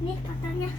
Ini katanya.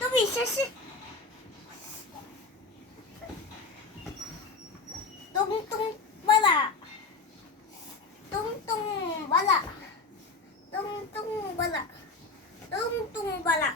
Tuh bisa sih. Tung tung bala. Tung tung bala. Tung tung bala. Tung tung bala.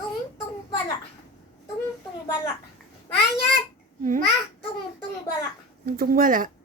Tung tung bala. Tung tung bala. Mayat. Ma tung tung bala. Itong wala.